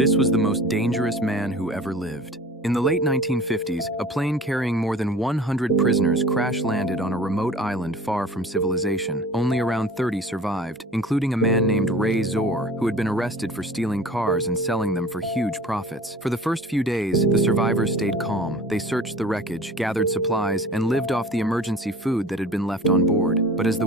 This was the most dangerous man who ever lived. In the late 1950s, a plane carrying more than 100 prisoners crash-landed on a remote island far from civilization. Only around 30 survived, including a man named Ray Zor, who had been arrested for stealing cars and selling them for huge profits. For the first few days, the survivors stayed calm. They searched the wreckage, gathered supplies, and lived off the emergency food that had been left on board. But as the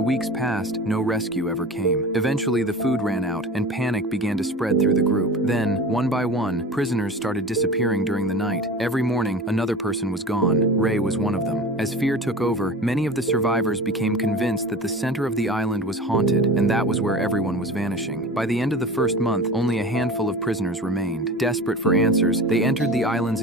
weeks passed, no rescue ever came. Eventually, the food ran out, and panic began to spread through the group. Then, one by one, prisoners started disappearing during the night. Every morning, another person was gone. Ray was one of them. As fear took over, many of the survivors became convinced that the center of the island was haunted, and that was where everyone was vanishing. By the end of the first month, only a handful of prisoners remained. Desperate for answers, they entered the island's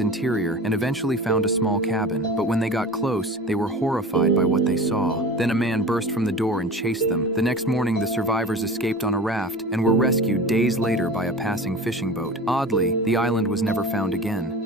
interior and eventually found a small cabin. But when they got close, they were horrified by what they saw. Then a man burst from the door and chased them. The next morning, the survivors escaped on a raft and were rescued days later by a passing fishing boat. Oddly, the island was never found again.